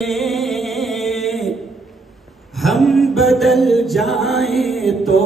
हम बदल जाएं तो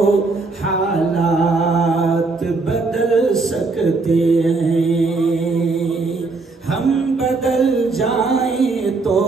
हालात बदल सकते हैं। हम बदल जाएं तो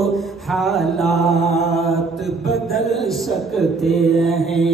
हालात बदल सकते हैं।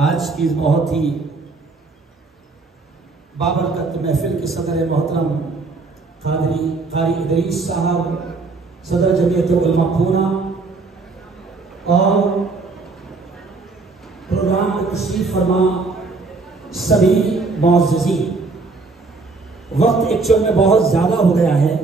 आज की बहुत ही बाबरकत महफिल के सदर मोहतरम कारी इदरीस साहब, सदर जमीयत उलमा पूना और प्रोग्राम में तशरीफ फरमा सभी मुअज़्ज़िज़ीन। वक्त एक्चुअल में बहुत ज़्यादा हो गया है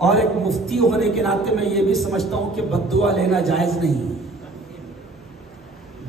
और एक मुफ्ती होने के नाते मैं ये भी समझता हूँ कि बद्दुआ लेना जायज़ नहीं।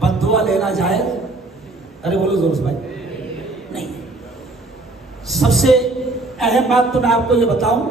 बद्दुआ लेना जायज़, अरे बोलो जोर से भाई, नहीं। सबसे अहम बात तो मैं आपको ये बताऊं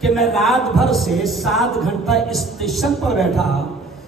कि मैं रात भर से 7 घंटा स्टेशन पर बैठा,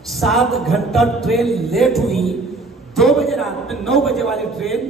7 घंटा ट्रेन लेट हुई, 2 बजे रात में, 9 बजे वाली ट्रेन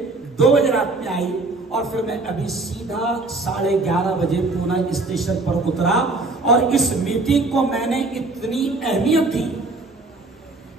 2 बजे रात में आई और फिर मैं अभी सीधा 11:30 बजे पूना स्टेशन पर उतरा। और इस मीटिंग को मैंने इतनी अहमियत दी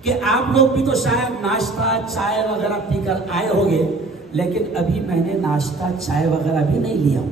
कि आप लोग भी तो शायद नाश्ता चाय वगैरह पीकर आए होंगे, लेकिन अभी मैंने नाश्ता चाय वगैरह भी नहीं लिया।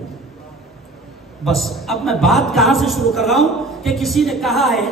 बस अब मैं बात कहां से शुरू कर रहा हूं कि किसी ने कहा है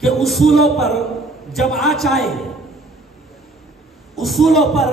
कि उसूलों पर जब आँच आए, उसूलों पर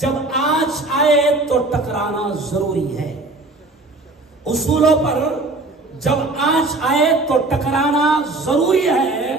जब आँच आए तो टकराना जरूरी है। उसूलों पर जब आँच आए तो टकराना जरूरी है,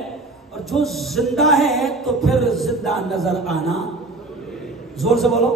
और जो जिंदा है तो फिर जिंदा नजर आना, जोर से बोलो,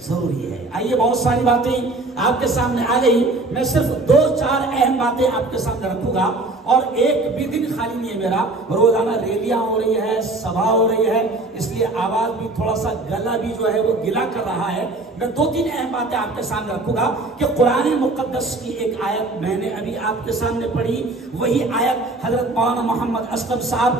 जरूरी है। आइए, बहुत सारी बातें आपके सामने आ गई, मैं सिर्फ 2-4 अहम बातें आपके सामने रखूंगा। और एक भी दिन खाली नहीं है मेरा, रोजाना रैलियां हो रही है, सभा हो रही है, इसलिए आवाज भी थोड़ा सा, गला भी जो है वो गिला कर रहा है। मैं 2-3 अहम बातें आपके सामने रखूंगा कि कुरान मुकद्दस की एक आयत मैंने अभी आपके सामने पढ़ी, वही आयत हजरत मौलाना मोहम्मद असलम साहब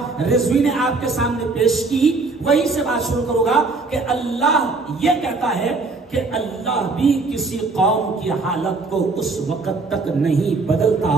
रिजवी ने आपके सामने पेश की, वही से बात शुरू करूंगा कि अल्लाह ये कहता है कि अल्लाह भी किसी कौम की हालत को उस वक्त तक नहीं बदलता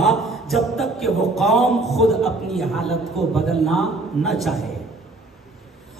जब तक कि वो कौम खुद अपनी हालत को बदलना न चाहे।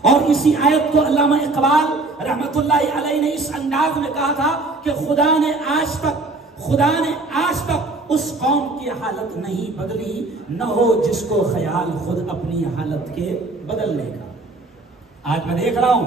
और इसी आयत को अल्लामा इकबाल रहमतुल्लाहि अलैहि ने इस अंदाज में कहा था कि खुदा ने आज तक उस कौम की हालत नहीं बदली, न हो जिसको ख्याल खुद अपनी हालत के बदलने का। आज मैं देख रहा हूं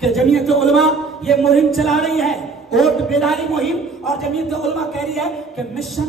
कि जमीयत उलमा ये मुहिम चला रही है, वोट बेदारी मुहिम, और जमीयत उलमा कह रही है कि मिशन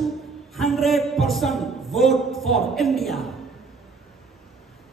100% वोट फॉर इंडिया।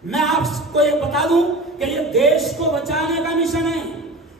मैं आपको ये बता दूं कि ये देश को बचाने का मिशन है,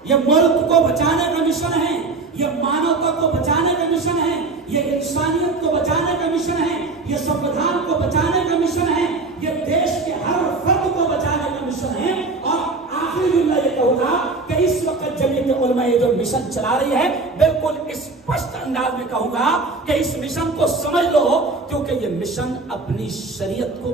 ये मुल्क को बचाने का मिशन है, ये मानवता को बचाने का मिशन है, ये इंसानियत को बचाने का मिशन है, ये संविधान को बचाने का मिशन है, ये देश के हर फर्द को बचाने का मिशन है। और आखिरी जुमला ये कहूंगा कि इस वक्त जमीयत उलमा ये जो मिशन चला रही है, बिल्कुल स्पष्ट अंदाज में कहूंगा कि इस मिशन को समझ लो, क्योंकि ये मिशन अपनी शरीयत को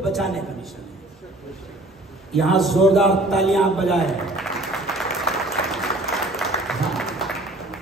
बचाने का मिशन है। यहां जोरदार तालियां बजाए,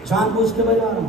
जानबूझ के बजा रहा हूं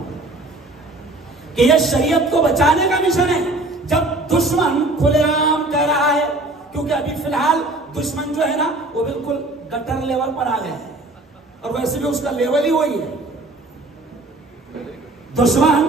कि यह शरीयत को बचाने का मिशन है। जब दुश्मन खुलेआम कह रहा है, क्योंकि अभी फिलहाल दुश्मन जो है ना वो बिल्कुल गटर लेवल पर आ गया है, और वैसे भी उसका लेवल ही वही है। दुश्मन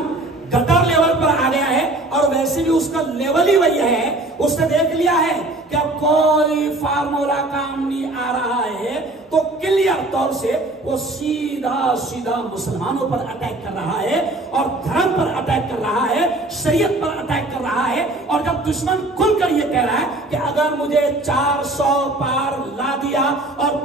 गटर लेवल पर आ गया है और वैसे भी उसका लेवल ही वही है। उसने देख लिया है कि अब कोई फार्मूला काम नहीं आ रहा है, तो क्लियर तौर से वो सीधा मुसलमानों पर अटैक कर रहा है, और धर्म पर अटैक कर रहा है, शरीयत पर अटैक कर रहा है। और जब दुश्मन खुलकर ये कह रहा है कि अगर मुझे 400 पार ला दिया और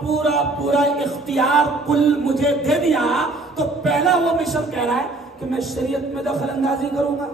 पूरा इख्तियार कुल मुझे दे दिया, तो पहला वो मिशन कह रहा है कि मैं शरीयत में दखल अंदाजी करूंगा,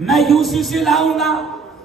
मैं यूसीसी लाऊंगा।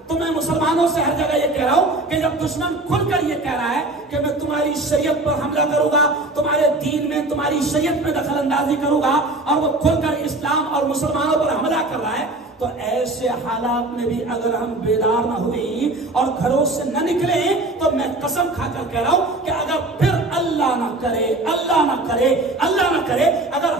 तो मैं मुसलमानों से हर जगह ये कह रहा हूं कि जब दुश्मन खुलकर ये कह रहा है कि मैं तुम्हारी शरीयत पर हमला करूंगा, तुम्हारे दीन में, तुम्हारी शरीयत में दखल अंदाजी करूंगा, और वो खुलकर इस्लाम और मुसलमानों पर हमला कर रहा है, तो ऐसे हालात में भी अगर हम बेदार ना हुई और घरों से न निकले तो मैं कसम खाकर कह रहा हूं कि अगर फिर अल्लाह ना करे, अल्लाह ना करे, अल्लाह ना करे, अगर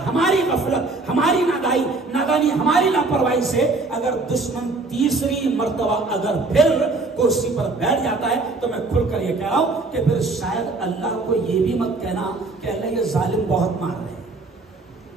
हमारी गफलत, हमारी नादानी, हमारी लापरवाही से अगर दुश्मन तीसरी मर्तबा अगर फिर कुर्सी पर बैठ जाता है तो मैं खुलकर ये कह रहा हूं कि फिर शायद अल्लाह को ये भी मत कहना कि अल्लाह ये जालिम बहुत मार रहे हैं।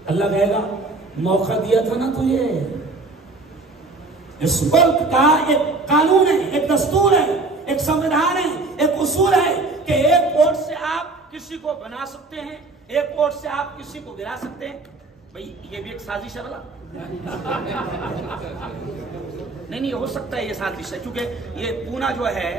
अल्लाह कहेगा मौका दिया था ना तुझे। इस मुल्क का एक कानून है, एक दस्तूर है, एक संविधान है, एक उसूल है कि एक वोट से आप किसी को बना सकते हैं, एक वोट से आप किसी को गिरा सकते हैं। भाई ये भी एक साजिश है वाला नहीं हो सकता है ये साजिश है, क्योंकि ये पूना जो है,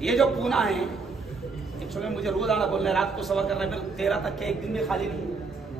ये जो पूना है, मुझे रोज आना बोलना है, रात को सवा करना है, फिर 13 तक के एक दिन में खाली नहीं।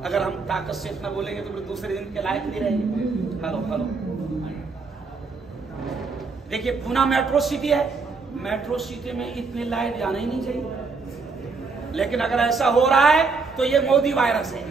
अगर हम ताकत से इतना बोलेंगे तो फिर दूसरे दिन के लायक नहीं रहेंगे। हेलो देखिए, पूना मेट्रो सिटी है, मेट्रो सिटी में इतनी लाइट जाना ही नहीं चाहिए, लेकिन अगर ऐसा हो रहा है तो ये मोदी वायरस है।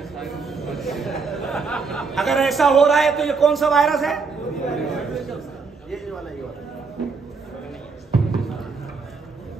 अगर ऐसा हो रहा है तो ये कौन सा वायरस है?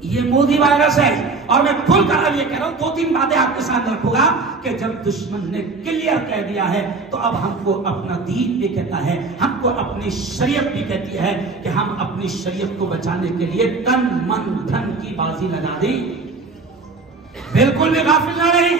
ये मोदी वायरस है। और मैं खुलकर अब ये कह रहा हूं, 2-3 बातें आपके साथ रखूंगा कि जब दुश्मन ने क्लियर कह दिया है तो अब हमको अपना दीन भी कहता है, हमको अपनी शरीयत भी कहती है कि हम अपनी शरीयत को बचाने के लिए तन मन धन की बाजी लगा दें, बिल्कुल भी गाफिल ना रहे।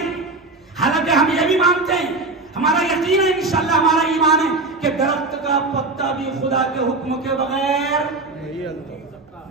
हालांकि हम ये भी मानते हैं, हमारा यकीन है, इंशाअल्लाह हमारा ईमान है कि दरख्त का पत्ता भी खुदा के हुक्म के बगैर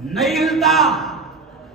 नहीं हिलता।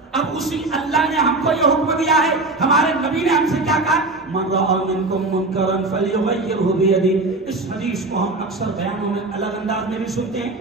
अब उसी अल्लाह ने हमको ये हुक्म दिया है, हमारे नबी ने हमसे क्या कहा, मन रआ मिनकुम मुनकरन फल्युगय्यिरहु बियदिही। इस हदीस को हम अक्सर बयानों में अलग अंदाज में भी सुनते हैं,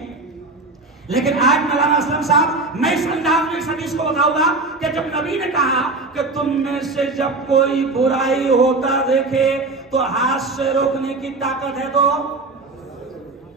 लेकिन आज मौलाना असलम साहब मैं इस अंदाज में इस हदीस को बताऊंगा कि जब नबी ने कहा कि तुम में से जब कोई बुराई होता देखे तो हाथ से रोकने की ताकत है तो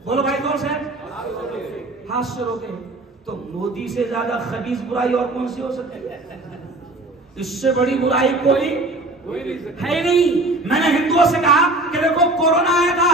बोलो भाई, जोर से हाथ से रोके। तो मोदी से ज्यादा खबीस बुराई और कौन सी हो सकती है? इससे बड़ी बुराई कोई है नहीं। मैंने हिंदुओं से कहा कि देखो, कोरोना आया था,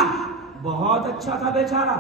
बहुत अच्छा था बेचारा,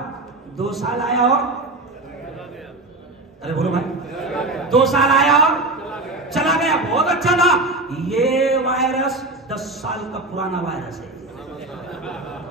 2 साल आया और अरे बोलो भाई, 2 साल आया और चला गया, बहुत अच्छा था। ये वायरस 10 साल का पुराना वायरस है।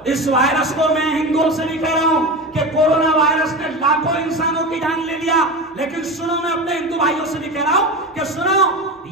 इस वायरस को मैं हिंदुओं से भी कह रहा हूं कि कोरोना वायरस ने लाखों इंसानों की जान ले लिया, लेकिन सुनो, मैं अपने हिंदू भाइयों से भी कह रहा हूं कि सुनो,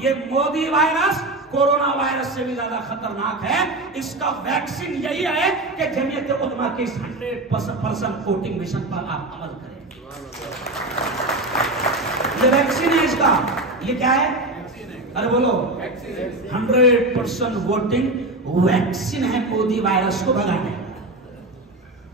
ये मोदी वायरस कोरोना वायरस से भी ज्यादा खतरनाक है। इसका वैक्सीन यही है कि जमीयत उलमा के 100% वोटिंग मिशन पर आप अमल करें। ये वैक्सीन है इसका। ये क्या है? अरे बोलो, 100% वोटिंग वैक्सीन है मोदी वायरस को भगाने।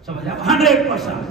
समझ आप? 100%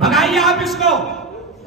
भगाइए आप इसको।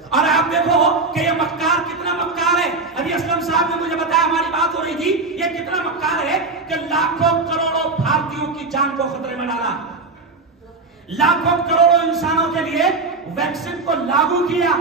और आप देखो कि ये मक्कार कितना मक्कार है। अभी असलम साहब ने मुझे बताया, हमारी बात हो रही थी, ये कितना मक्कार है कि लाखों करोड़ों भारतीयों की जान को खतरे में डाला, लाखों करोड़ों इंसानों के लिए वैक्सीन को लागू किया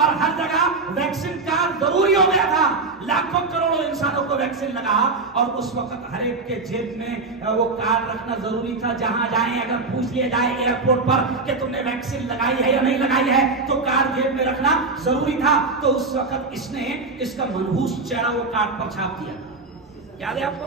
और हर जगह वैक्सीन कार्ड जरूरी हो गया था। लाखों करोड़ों इंसानों को वैक्सीन लगा और उस वक्त हर एक के जेब में वो कार्ड रखना जरूरी था। जहां जाए अगर पूछ लिया जाए एयरपोर्ट पर कि तुमने वैक्सीन लगाई है या नहीं लगाई है, तो कार्ड जेब में रखना जरूरी था। तो उस वक्त इसने इसका मनहूस चेहरा वो कार्ड पर छाप दिया, याद है आपको?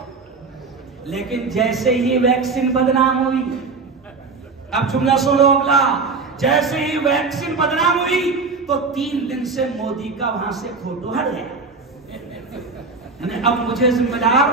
लेकिन जैसे ही वैक्सीन बदनाम हुई, अब जुमला सुनो अगला, जैसे ही वैक्सीन बदनाम हुई तो 3 दिन से मोदी का वहां से फोटो हट गया। अब मुझे जिम्मेदार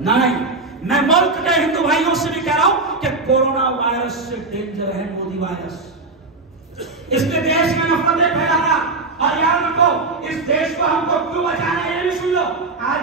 नहीं। मैं मुल्क के हिंदू भाइयों से भी कह रहा हूं कि कोरोना वायरस से डेंजर है मोदी वायरस। इसने देश में नफरतें फैलाया। और याद रखो, इस देश को हमको क्यों बचाना है, ये भी सुन लो। आज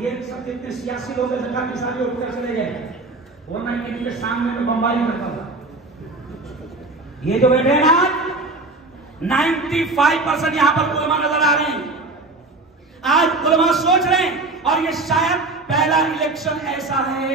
ये सब जितने सियासी लोग हैं, सरकार के साथ उठकर चले गए, वरना इनके सामने में बम्बाई रखा था। ये जो बैठे हैं ना, 95% यहां पर उलमा नजर आ रहे हैं। आज उलमा सोच रहे हैं, और ये शायद पहला इलेक्शन ऐसा है,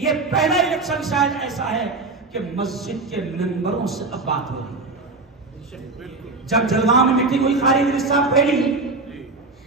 ये पहला इलेक्शन शायद ऐसा है कि मस्जिद के मेंबरों से अब बात हो रही है। जब जलगांव में मीटिंग हुई, खालिद इदरीस साहब पहली,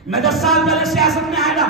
मैं 10 साल पहले सियासत में आया,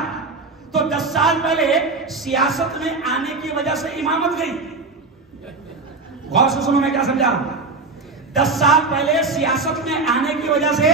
तो 10 साल पहले सियासत में आने की वजह से इमामत गई। गौर से सुनो मैं क्या समझा रहा हूं। 10 साल पहले सियासत में आने की वजह से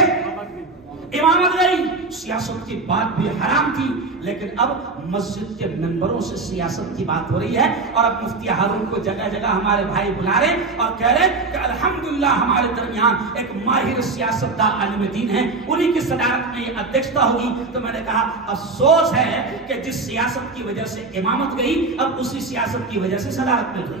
इमामत गई, सियासत की बात भी हराम थी, लेकिन अब मस्जिद के मेंबरों से सियासत की बात हो रही है। और अब मुफ्ती हारून को जगह जगह हमारे भाई बुला रहे और कह रहे कि अल्हम्दुलिल्लाह हमारे दरमियान एक माहिर सियासतदान आलिम दीन है, उन्हीं की सदारत में ये अध्यक्षता होगी। तो मैंने कहा अफसोस है कि जिस सियासत की वजह से इमामत गई, अब उसी सियासत की वजह से सदारत मिल गई।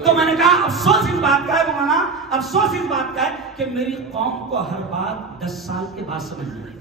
तो मैंने कहा अफसोस इस बात का है मौलाना, अफसोस इस बात का है कि मेरी कौम को हर बात 10 साल के बाद समझ में आई।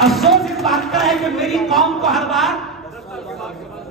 अफसोस इस बात का है कि मेरी कौम को हर बात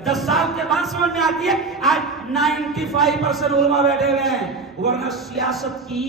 10 साल के बाद समझ में आती है। आज 95% उलमा बैठे हुए हैं, वरना सियासत की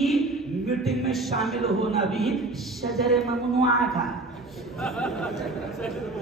मीटिंग में शामिल होना भी शजरे ममनुआ था।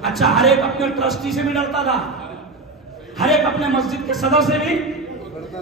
अच्छा, हर एक अपने ट्रस्टी से भी डरता था, हर एक अपने मस्जिद के सदर से भी,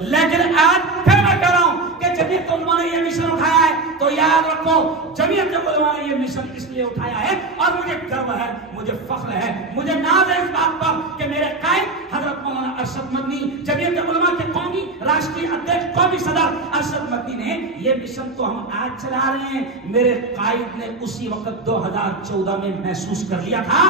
लेकिन आज फिर मैं कह रहा हूं कि जमीयत उलमा ने यह मिशन उठाया है तो याद रखो, जमीयत उलमा ने यह मिशन इसलिए उठाया है और मुझे गर्व है, मुझे फख्र है, मुझे नाज है इस बात पर कि मेरे कायद हजरत मौलाना अरशद मदनी, जमीयत उलमा के कौमी राष्ट्रीय अध्यक्ष, कौमी सदर अरशद मदनी ने यह मिशन तो हम आज चला रहे हैं, मेरे कायद ने उसी वक्त 2014 में महसूस कर लिया था।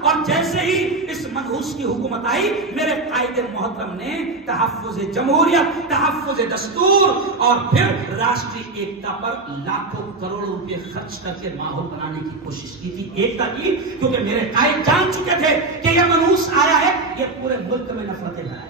और जैसे ही इस मनहूस की हुकूमत आई, मेरे कायद मोहतरम ने तहफ्फुज़ जमहूरियत, तहफ्फुज़ दस्तूर और फिर राष्ट्रीय एकता पर लाखों करोड़ों रुपए खर्च करके माहौल बनाने की कोशिश की थी। एकता की, क्योंकि मेरे कायद जान चुके थे कि यह मनहूस आया है, यह पूरे मुल्क में नफरतें लाएगा।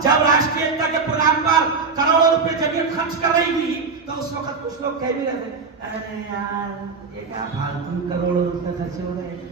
जब राष्ट्रीय एकता के प्रोग्राम पर करोड़ों रुपए जमीयत खर्च कर रही थी, तो उस वक्त कुछ लोग कह भी रहे थे, अरे यार ये क्या फालतू करोड़ों रुपए खर्च हो रहे हैं।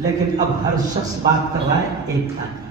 लेकिन अब हर शख्स बात कर रहा है एकता की,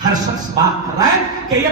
हर शख्स बात कर रहा है कि यह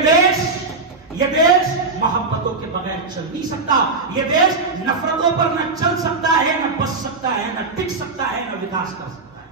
देश मोहब्बतों के बगैर चल नहीं सकता, यह देश नफरतों पर न चल सकता है, न बच सकता है, न टिक सकता है, न विकास कर सकता है।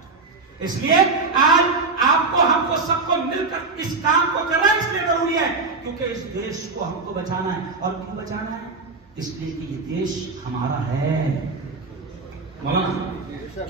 इसलिए आज आपको, हमको, सबको मिलकर इस काम को करना इसलिए जरूरी है क्योंकि इस देश को हमको बचाना है। और क्यों बचाना है? इसलिए कि ये देश हमारा है।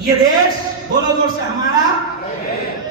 ये देश बोलो जोर से हमारा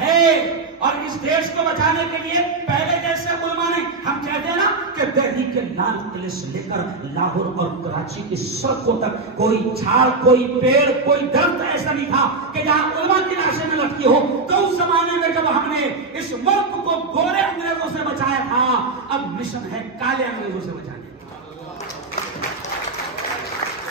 है। और इस देश को बचाने के लिए पहले जैसे उलमा ने, हम कहते हैं ना कि दिल्ली के लाल किले से लेकर लाहौर और कराची की सड़कों तक कोई झाड़, कोई पेड़, कोई दरख्त ऐसा नहीं था कि जहां उलमा की लाशें न लटकी हो। तो उस जमाने में जब हमने इस मुल्क को गोरे अंग्रेजों से बचाया था, अब मिशन है काले अंग्रेजों से बचाने।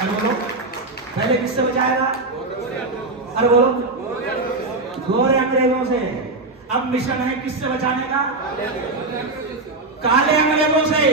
अरे बोलो, पहले किससे बचाया था? अरे बोलो, गोरे अंग्रेजों से। अब मिशन है किससे बचाने का? काले अंग्रेजों से।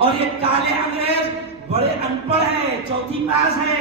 और ये काले अंग्रेज बड़े अनपढ़ हैं, चौथी पास है।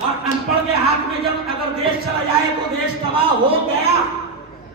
और अनपढ़ के हाथ में जब अगर देश चला जाए तो देश तबाह हो गया,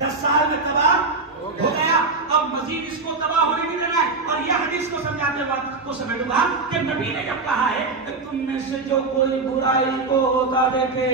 10 साल में तबाह हो गया। अब मजीद इसको तबाह होने नहीं देना है। और यह हदीस को समझाते वक्त को समझूंगा कि नबी ने जब कहा है कि तुम में से जो कोई बुराई को होता देखे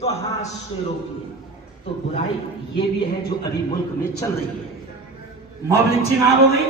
तो हाथ से रोकिए, तो बुराई ये भी है जो अभी मुल्क में चल रही है। मॉब लिंचिंग हो गई,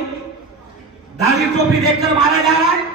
दाढ़ी टोपी देखकर मारा जा रहा है।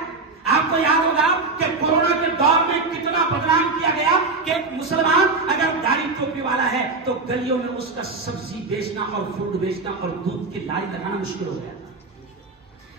आपको याद होगा कि कोरोना के दौर में कितना बदनाम किया गया कि मुसलमान अगर दाढ़ी टोपी वाला है तो गलियों में उसका सब्जी बेचना और फ्रूट बेचना और दूध की लारी लगाना मुश्किल हो गया।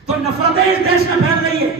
तो नफरतें इस देश में फैल रही है।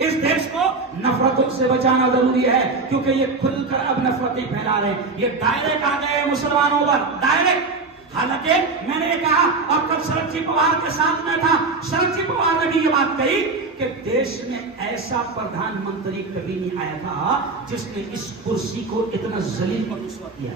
इस देश को नफरतों से बचाना जरूरी है क्योंकि ये खुलकर अब नफरतें फैला रहे हैं। ये डायरेक्ट आ गए मुसलमानों पर, डायरेक्ट। हालांकि मैंने कहा, और कल शरद जी पवार के साथ में था, शरद जी पवार ने भी ये बात कही कि देश में ऐसा प्रधानमंत्री कभी नहीं आया था जिसने इस कुर्सी को इतना जलील और रुस्वा किया।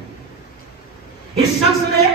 इस शख्स ने,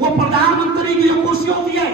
वो प्रधानमंत्री की जो कुर्सी होती है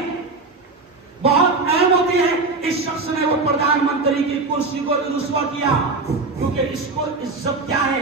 बहुत अहम होती है, इस शख्स ने वो प्रधानमंत्री की कुर्सी को रुस्वा किया क्योंकि इसको इज्जत क्या है,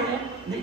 नहीं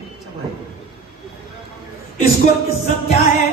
इसको इज्जत क्या है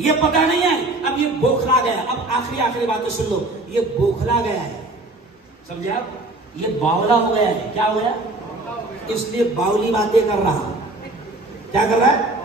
ये पता नहीं है। अब ये बोखला गया। अब आखिरी बात तो सुन लो, ये बोखला गया है, समझे आप? ये बावला हो गया है। क्या हो गया? इसलिए बावली बातें कर रहा। क्या कर रहा है?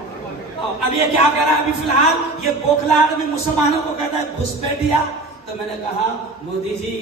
अब ये क्या कह रहा है? अभी फिलहाल ये बोखला आदमी मुसलमानों को कहता है घुसपैठिया। तो मैंने कहा मोदी जी,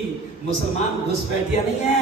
मुसलमान घुसपैठिया नहीं है,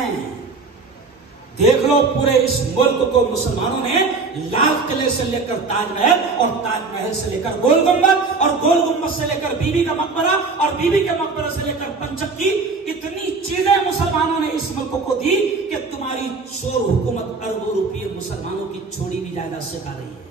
देख लो पूरे इस मुल्क को मुसलमानों ने लाल किले से लेकर ताजमहल और ताजमहल से लेकर गोल गुम्बद और गोल गुम्बद से लेकर बीबी का मकबरा और बीबी के मकबरे से लेकर पंचक्की, इतनी चीजें मुसलमानों ने इस मुल्क को दी कि तुम्हारी चोर हुकूमत अरबों रुपये मुसलमानों की छोड़ी भी जायदाद से खा रही है।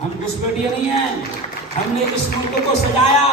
हम घुसपैठिए नहीं हैं, हमने इस मुल्क को सजाया,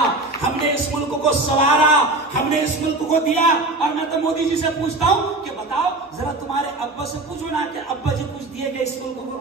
हमने इस मुल्क को संवारा, हमने इस मुल्क को दिया। और मैं तो मोदी जी से पूछता हूं कि बताओ जरा तुम्हारे अब्बा से पूछो ना कि अब्बा जी कुछ दिए गए इस मुल्क को?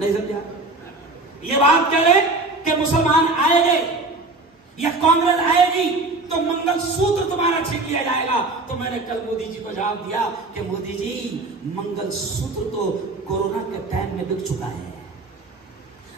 नहीं समझा? ये बात कह रहे कि मुसलमान आएंगे या कांग्रेस आएगी तो मंगल सूत्र तुम्हारा छीन लिया जाएगा। तो मैंने कल मोदी जी को जवाब दिया कि मोदी जी मंगल सूत्र तो कोरोना के टाइम में बिक चुका है।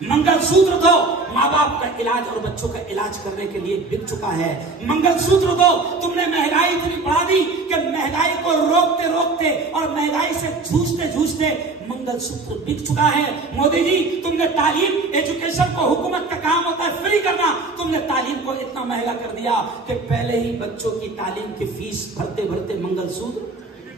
मंगलसूत्र तो माँ बाप का इलाज और बच्चों का इलाज करने के लिए बिक चुका है। मंगलसूत्र तो तुमने महंगाई इतनी बढ़ा दी कि महंगाई को रोकते रोकते और महंगाई से जूझते जूझते मंगलसूत्र बिक चुका है। मोदी जी तुमने तालीम, एजुकेशन को, हुकूमत का काम होता है फ्री करना, तुमने तालीम को इतना महंगा कर दिया कि पहले ही बच्चों की तालीम की फीस भरते भरते मंगलसूत्र,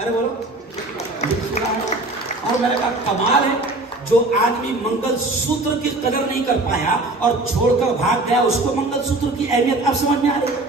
अरे बोलो, बिक चुका है। और मैंने कहा कमाल है, जो आदमी मंगलसूत्र की कदर नहीं कर पाया और छोड़कर भाग गया, उसको मंगलसूत्र की अहमियत अब समझ में आ रही है।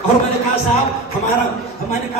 और मैंने कहा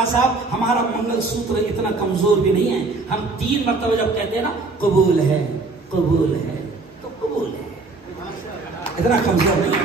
साहब हमारा मंगलसूत्र इतना कमजोर भी नहीं है। हम 3 मरतबा जब कहते हैं ना कबूल है कबूल है तो कबूल है, इतना कमजोर नहीं है।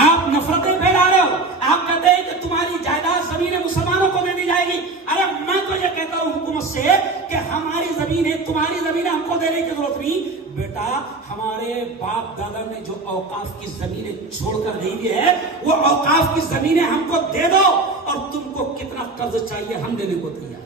आप नफरतें फैला रहे हो, आप कहते हैं कि तुम्हारी जायदाद जमीनें मुसलमानों को दे दी जाएगी। अरे मैं तो ये कहता हूं हुकूमत से कि हमारी जमीनें, तुम्हारी जमीनें हमको देने की जरूरत नहीं बेटा। हमारे बाप दादा ने जो औकाफ की जमीनें छोड़कर दी है वो औकाफ की जमीनें हमको दे दो, और तुमको कितना कर्ज चाहिए हम देने को तैयार।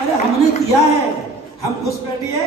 अरे हमने दिया है, हम घुसपैठिए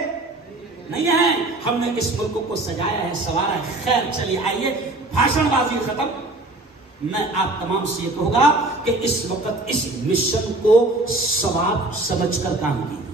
नहीं है, हमने इस मुल्क को सजाया है, संवारा है। खैर चलिए आइए, भाषणबाजी खत्म। मैं आप तमाम से ये कहूंगा कि इस वक्त इस मिशन को सवाब समझकर काम कीजिए।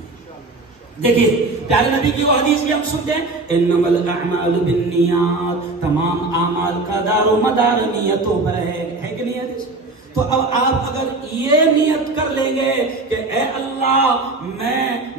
देखिए प्यारे नबी की वो हदीस भी हम सुनते हैं, इन्नमल अअमालु बिन्नियात, तमाम आमाल का दारो मदार नियतों पर है कि नहीं हदीस? तो अब आप अगर ये नियत कर लेंगे कि ए अल्लाह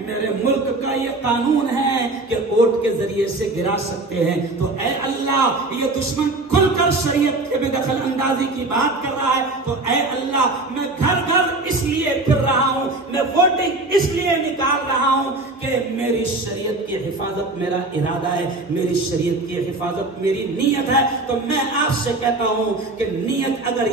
मेरे मुल्क का ये कानून है कि वोट के जरिए से गिरा सकते हैं, तो ए अल्लाह ये दुश्मन खुलकर शरीयत के बेदखल अंदाजी की बात कर रहा है, तो ए अल्लाह मैं घर घर इसलिए फिर रहा हूं, मैं वोटिंग इसलिए निकाल रहा हूं कि मेरी शरीयत की हिफाजत मेरा इरादा है, मेरी शरीयत की हिफाजत मेरी नीयत है। तो मैं आपसे कहता हूं कि नीयत अगर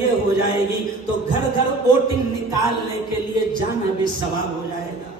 ये हो जाएगी तो घर घर वोटिंग निकालने के लिए जाना भी सवाब हो जाएगा।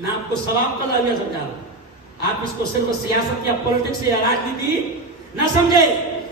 मैं आपको सवाब का दायरा समझा रहा हूं, आप इसको सिर्फ सियासत या पॉलिटिक्स या राजनीति ना समझे।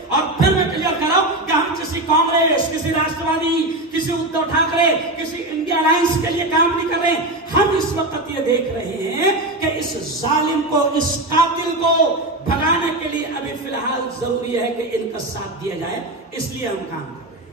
और फिर मैं क्लियर कराऊं कि हम किसी कांग्रेस, किसी राष्ट्रवादी, किसी उद्धव ठाकरे, किसी इंडिया अलायंस के लिए काम नहीं कर रहे। हम इस वक्त ये देख रहे हैं कि इस जालिम को, इस कातिल को भगाने के लिए अभी फिलहाल जरूरी है कि इनका साथ दिया जाए, इसलिए हम काम कर रहे हैं।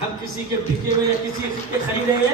हम किसी के बिके हुए या किसी के खरीदे हुए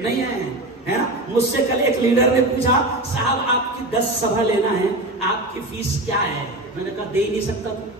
नहीं है ना। मुझसे कल एक लीडर ने पूछा, साहब आपकी 10 सभा लेना है, आपकी फीस क्या है? मैंने कहा दे ही नहीं सकता तू।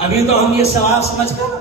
अभी तो हम ये सवाल समझकर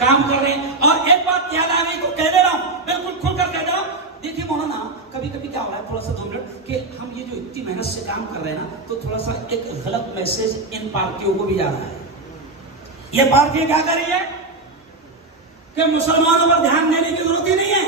काम कर रहे हैं। और एक बात याद आ गई तो कह दे रहा हूं, बिल्कुल खुलकर कह दे रहा हूं। देखिए मौलाना, कभी कभी क्या हो रहा है, थोड़ा सा 2 मिनट, कि हम ये जो इतनी मेहनत से काम कर रहे हैं ना, तो थोड़ा सा एक गलत मैसेज इन पार्टियों को भी जा रहा है। ये पार्टियां क्या कर रही है कि मुसलमानों पर ध्यान देने की जरूरत ही नहीं है,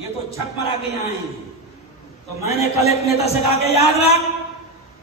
ये तो झक मरा के यहां आएंगे। तो मैंने कल एक नेता से कहा कि याद रख,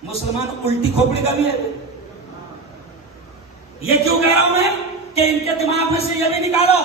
मुसलमान उल्टी खोपड़ी का भी है। ये क्यों कह रहा हूं मैं कि इनके दिमाग में से ये भी निकालो,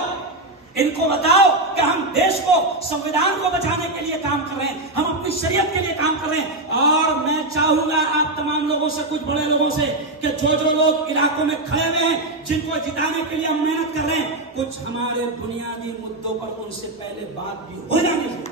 इनको बताओ कि हम देश को, संविधान को बचाने के लिए काम कर रहे हैं, हम अपनी शरीयत के लिए काम कर रहे हैं। और मैं चाहूंगा आप तमाम लोगों से, कुछ बड़े लोगों से, कि जो लोग इलाकों में खड़े हुए हैं, जिनको जिताने के लिए हम मेहनत कर रहे हैं, कुछ हमारे बुनियादी मुद्दों पर उनसे पहले बात भी हो जानी चाहिए।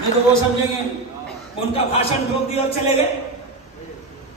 नहीं तो वो समझेंगे उनका भाषण रोक दिया और चले गए।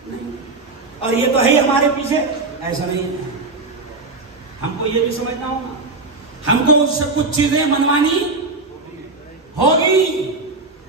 नहीं, और ये तो है ही हमारे पीछे, ऐसा नहीं है। हमको ये भी समझना होगा, हमको उससे कुछ चीजें मनवानी होगी।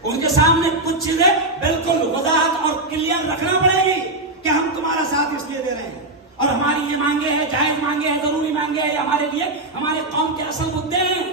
उनके सामने कुछ चीजें बिल्कुल वजाहत और क्लियर रखना पड़ेगी कि हम तुम्हारा साथ इसलिए दे रहे हैं और हमारी ये मांगे हैं, जायज मांगे हैं, जरूरी मांगे हैं, हमारे लिए हमारे कौम के असल मुद्दे हैं।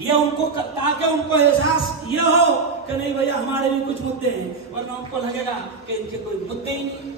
ये उनको ताकि उनको एहसास ये हो कि नहीं भैया हमारे भी कुछ मुद्दे हैं, वरना उनको लगेगा कि इनके कोई मुद्दे ही नहीं,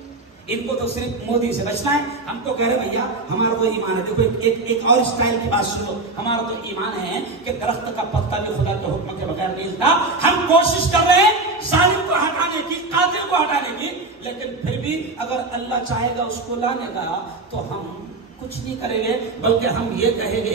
इनको तो सिर्फ मोदी से बचना है। हम तो कह रहे भैया हमारा तो ईमान है। देखो एक और स्टाइल की बात सुनो, हमारा तो ईमान है कि दरख्त का पत्ता भी खुदा के हुक्म के बगैर नहीं हिलता। हम कोशिश कर रहे हैं जालिम को हटाने की, कातिल को हटाने की, लेकिन फिर भी अगर अल्लाह चाहेगा उसको लाने का तो हम कुछ नहीं करेंगे, बल्कि हम ये कहेंगे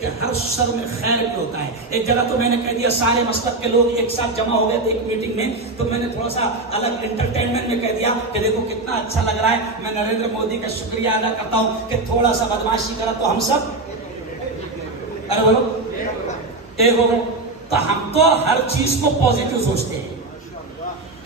कि हर शर में खैर भी होता है। एक जगह तो मैंने कह दिया, सारे मसलब के लोग एक साथ जमा हो गए थे एक मीटिंग में, तो मैंने थोड़ा सा अलग एंटरटेनमेंट में कह दिया कि देखो कितना अच्छा लग रहा है। मैं नरेंद्र मोदी का शुक्रिया अदा करता हूं कि थोड़ा सा बदमाशी करा तो हम सब अरे बोलो एक हो गए। तो हम तो हर चीज को पॉजिटिव सोचते हैं,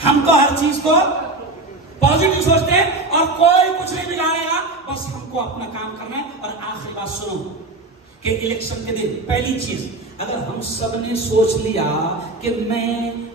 हम तो हर चीज को पॉजिटिव सोचते हैं और कोई कुछ नहीं बिगाड़ेगा, बस हमको अपना काम करना है। और आखिरी बात सुनो कि इलेक्शन के दिन पहली चीज, अगर हम सब ने सोच लिया कि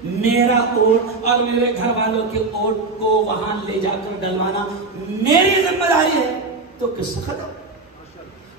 मेरा वोट और मेरे घर वालों के वोट को वहां ले जाकर डलवाना मेरी जिम्मेदारी है, तो किसका खतरा?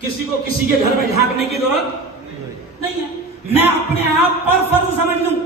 किसी को किसी के घर में झांकने की जरूरत नहीं है। मैं अपने आप पर फर्ज समझ लूं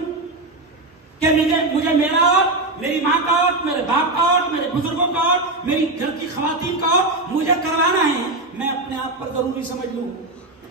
कि मुझे मेरा वोट, मेरी माँ का वोट, मेरे बाप का वोट, मेरे बुजुर्गों का वोट, मेरी घर की खवातीन का वोट मुझे करवाना है, मैं अपने आप पर जरूरी समझ लूं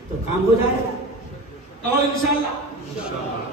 तो काम हो जाएगा। तो इंशाअल्लाह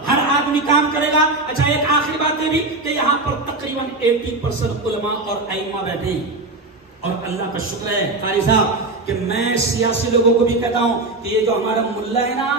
हर आदमी काम करेगा। अच्छा, एक आखिरी बात ये भी कि यहाँ पर तकरीबन 80% उलमा और आइमा बैठे हैं और अल्लाह का शुक्र है कारी साहब कि मैं सियासी लोगों को भी कहता हूं कि ये जो हमारा मुल्ला है ना,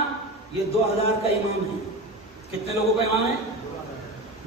ये 2000 का इमाम है। कितने लोगों का इमाम है?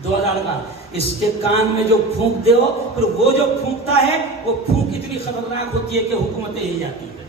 2000 का। इसके कान में जो फूंक दो, फिर वो जो फूंकता है वो फूंक इतनी खतरनाक होती है कि हुकूमतें हिल जाती है।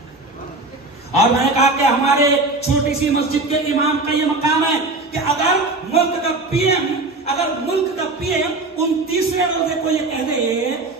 और मैंने कहा कि हमारे छोटी सी मस्जिद के इमाम का ये मकाम है कि अगर मुल्क का पीएम 29वें रोजे को ये कह दे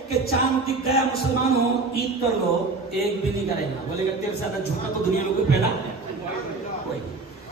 कि चांद दिख गया मुसलमानों ईद कर लो, एक भी नहीं करेगा। बोलेगा तेरे से ज्यादा झूठा तो दुनिया में कोई पैदा कोई।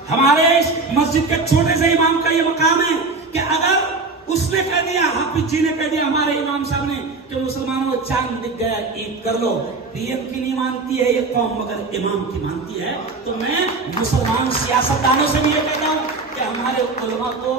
हमारे मस्जिद के छोटे से इमाम का ये मकाम है कि अगर उसने कह दिया, हाफिज जी ने कह दिया हमारे इमाम साहब ने कि मुसलमानों चांद दिख गया ईद कर लो, पीएम की नहीं मानती है ये कौम मगर इमाम की मानती है। तो मैं मुसलमान सियासतदानों से भी ये कहता हूं कि हमारे उलमा को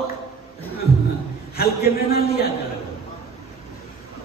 हल्के में ना लिया करो।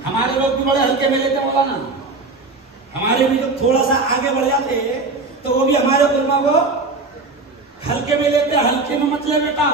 हमारे लोग भी बड़े हल्के में लेते मौलाना, हमारे भी लोग थोड़ा सा आगे बढ़ जाते तो वो भी हमारे उलमा को हल्के में लेते। हल्के में मतलब बेटा,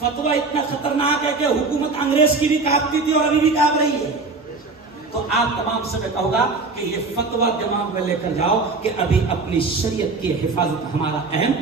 फतवा इतना खतरनाक है कि हुकूमत अंग्रेज की भी कांपती थी और अभी भी कांप रही है। तो आप तमाम से मैं कहूंगा कि ये फतवा दिमाग में लेकर जाओ कि अभी अपनी शरीयत की हिफाजत हमारा अहम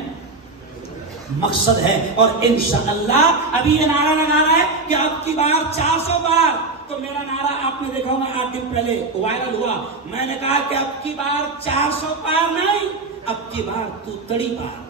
मकसद है। और इंशाअल्लाह अभी ये नारा लगा रहा है कि अब की बार 400 बार, तो मेरा नारा आपने देखा होगा 8 दिन पहले वायरल हुआ। मैंने कहा कि अब की बार 400 पार नहीं, अब की बार तू तड़ी पार।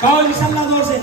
कहो इंशाअल्लाह जोर से,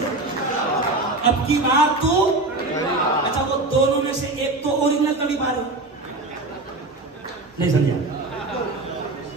अब की बार तू। अच्छा, वो दोनों में से एक तो ओरिजिनल तड़ी पार है, नहीं समझा?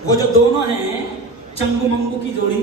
वो जो दोनों हैं चंगू मंगू की जोड़ी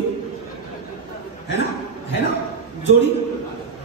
है ना जोड़ी,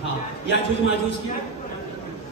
हाँ, याजूज माजूज की,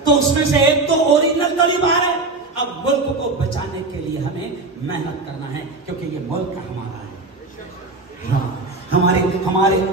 तो उसमें से एक तो ओरिजिनल तड़ी पार है। अब मुल्क को बचाने के लिए हमें मेहनत करना है क्योंकि ये मुल्क हमारा है। हाँ, हमारे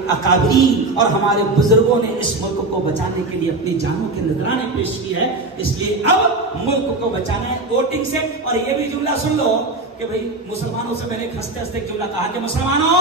अकाबरीन और हमारे बुजुर्गों ने इस मुल्क को बचाने के लिए अपनी जानों के नजराने पेश की है, इसलिए अब मुल्क को बचाना है वोटिंग से। और ये भी जुमला सुन लो कि भाई मुसलमानों से मैंने हंसते हंसते जुमला कहा कि मुसलमानों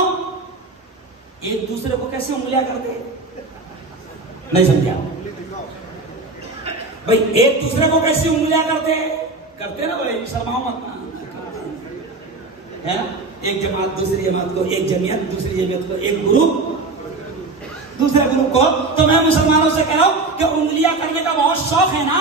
एक दूसरे को कैसे उंगलियां करते, नहीं समझा भाई? एक दूसरे को कैसे उंगलियां करते ना भाई, शर्माओ मत है। एक जमात दूसरी जमात को, एक जमीयत दूसरी जमीयत को, एक ग्रुप दूसरे ग्रुप को। तो मैं मुसलमानों से कह रहा हूं कि उंगलियां करने का बहुत शौक है ना,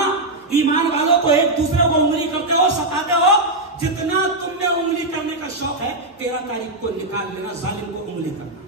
ईमान वालों को एक दूसरे को उंगली करते हो, सताते हो। जितना तुमने उंगली करने का शौक है 13 तारीख को निकाल लेना, जालिम को उंगली करना।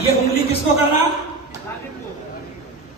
ये उंगली किसको करना?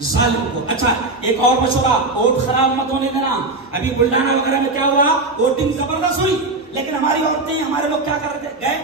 जालिम को। अच्छा, एक और मशवरा, वोट खराब मत होने देना। अभी बुल्डाना वगैरह में क्या हुआ, वोटिंग जबरदस्त हुई, लेकिन हमारी औरतें, हमारे लोग क्या कर रहे थे, गए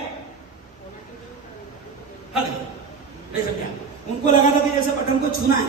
नहीं समझा, उनको लगा था कि जैसे बटन को छूना है।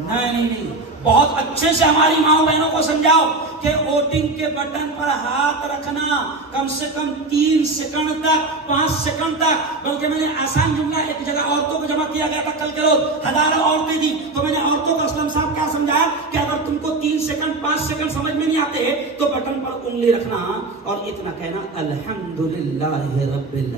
नहीं नहीं नहीं, बहुत अच्छे से हमारी माओ बहनों को समझाओ कि वोटिंग के बटन पर हाथ रखना कम से कम 3 सेकंड तक, 5 सेकंड तक। बल्कि मैंने आसान जुमला एक जगह औरतों को जमा किया गया था कल के रोज, हजारों औरतें थी, तो मैंने औरतों को असलम साहब क्या समझाया कि अगर तुमको 3 सेकंड 5 सेकंड समझ में नहीं आते तो बटन पर उंगली रखना और इतना कहना अल्हम्दुलिल्लाह रब्बिल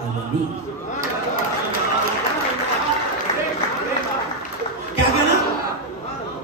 आलमीन। क्या कहना?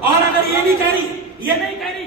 और अगर ये नहीं कह रही, ये नहीं कह रही,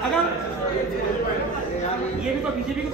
अगर ये भी तो बीजेपी को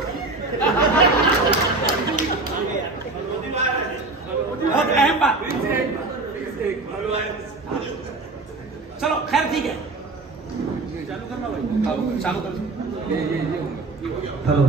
बहुत अहम बात। चलो खैर ठीक है, चालू कर। हेलो।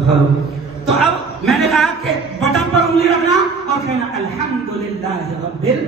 तो अब मैंने कहा कि बटन पर उंगली रखना और कहना अल्हम्दुलिल्लाह रब्बिल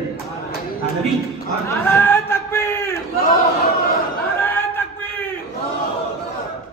आलमीन। नारे तकबीर, नारे तकबीर।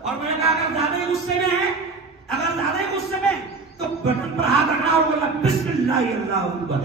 और मैंने कहा अगर ज्यादा ही गुस्से में है, अगर ज्यादा ही गुस्से में तो बटन पर हाथ रखना और बोलना बिस्मिल्लाह अल्लाहु अकबर।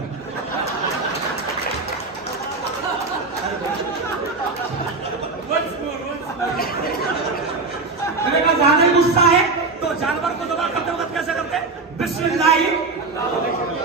मैंने कहा ज्यादा ही गुस्सा है तो जानवर को दबा करते वक्त कैसे करते? बिस्मिल्लाह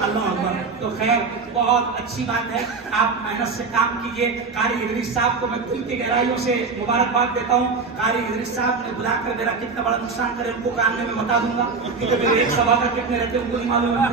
अल्लाहु अकबर। तो खैर बहुत अच्छी बात है, आप मेहनत से काम कीजिए। कारी इदरीस साहब को मैं दिल की गहराइयों से मुबारकबाद देता हूँ। कारी इदरीस साहब ने बुलाकर मेरा कितना बड़ा नुकसान करे उनको काम में मैं बता दूंगा, क्योंकि मेरे एक सभा का कितने रहते उनको नहीं मालूम है।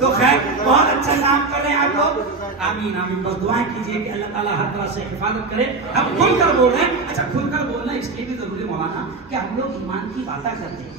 तो खैर बहुत अच्छा काम कर रहे हैं आप लोग। आमीन आमीन। बस दुआएं कीजिए कि अल्लाह ताला हर तरह से हिफाजत करे। हम खुलकर बोल रहे हैं। अच्छा, खुलकर बोलना इसलिए भी जरूरी मौलाना कि हम लोग ईमान की बातें करते हैं।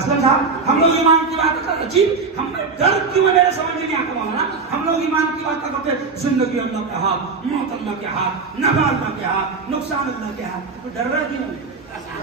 असलम साहब, हम लोग ईमान की बात करते, जी हमें डर क्यों है मेरे समझ में नहीं आता मौलाना। हम लोग ईमान की बात करते, जिंदगी अल्लाह के हाथ, मौत अल्लाह के हाथ, नफा अल्लाह के हाथ, नुकसान अल्लाह के हाथ, तो डर रहा क्यों?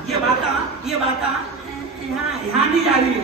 ये बात यहाँ नहीं जा रही है।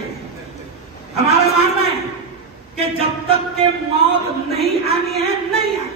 हमारा मानना है कि जब तक के मौत नहीं आनी है नहीं आनी।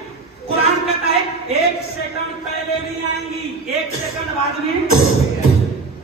कुरान कहता है 1 सेकंड पहले नहीं आएंगी, 1 सेकंड बाद में।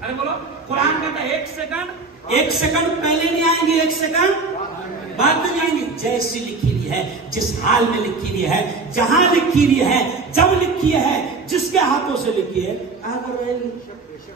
अरे बोलो, कुरान कहता है 1 सेकंड पहले नहीं आएंगी, 1 सेकंड बाद में आएंगी। जैसी लिखी हुई है, जिस हाल में लिखी हुई है, जहां लिखी हुई है, जब लिखी है, जिसके हाथों से लिखी है, अगर रहेगी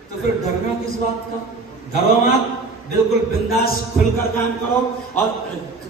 तो फिर डरना किस बात का? डरो मत, बिल्कुल बिंदास खुलकर काम करो। और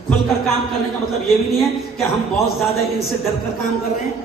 खुलकर काम करने का मतलब ये भी नहीं है कि हम बहुत ज्यादा इनसे डरकर काम कर रहे हैं,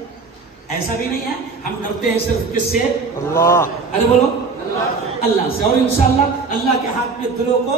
ऐसा भी नहीं है। हम डरते हैं सिर्फ किससे? अल्लाह। अरे बोलो अल्लाह से। और इंशाअल्लाह अल्लाह के हाथ में दिलों को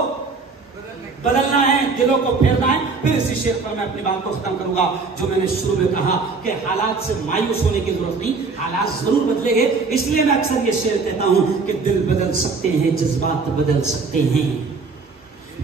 बदलना है, दिलों को फेरना है। फिर इसी शेर पर मैं अपनी बात को खत्म करूंगा जो मैंने शुरू में कहा कि हालात से मायूस होने की जरूरत नहीं, हालात जरूर बदलेंगे। इसलिए मैं अक्सर ये शेर कहता हूं कि दिल बदल सकते हैं, जज्बात बदल सकते हैं।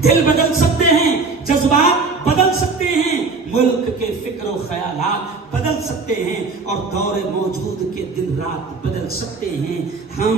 दिल बदल सकते हैं, जज्बात बदल सकते हैं, मुल्क के फिक्र और ख्यालात बदल सकते हैं, और दौरे मौजूद के दिन रात बदल सकते हैं। हम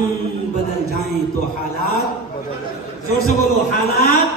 बदल जाएं तो हालात, जोर से बोलो, हालात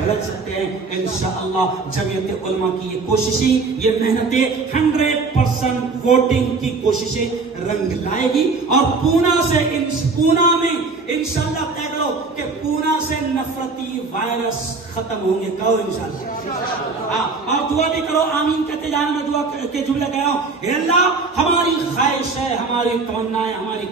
बदल सकते हैं इंशाअल्लाह। जमीयत उलमा की ये कोशिशें, ये मेहनतें 100% वोटिंग की कोशिशें रंग लाएगी। और पूना में इंशाअल्लाह तय करो कि पूना से नफरती वायरस खत्म होंगे। कहो इंशाअल्लाह। और दुआ भी करो, आमीन कहते जाना। मैं दुआ के जुमले कह रहा हूं, अल्लाह हमारी ख्वाहिश है, हमारी तमन्ना है, हमारी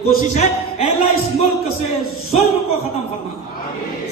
कोशिश है, अल्लाह इस मुल्क से जुल्म को खत्म फरमा।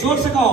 जोर से कहो,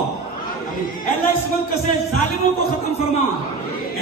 अल्लाह इस मुल्क से जालिमों को खत्म फरमा।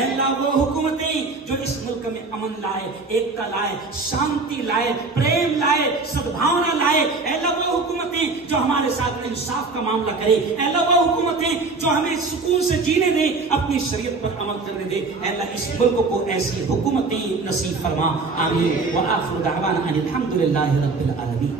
अल्लाह वो हुकूमतें जो इस मुल्क में अमन लाए, एकता लाए, शांति लाए, प्रेम लाए, सद्भावना लाए, अल्लाह वो हुकूमतें जो हमारे साथ इंसाफ का मामला करे, अल्लाह वो हुकूमतें जो हमें सुकून से जीने दे, अपनी शरीयत पर अमल करने दे। अल्लाह इस मुल्क को ऐसी हुकूमतें नसीब फरमा। आमीन। व आखिर दावाना अनिल हम्दुलिल्लाहि रब्बिल आलमीन।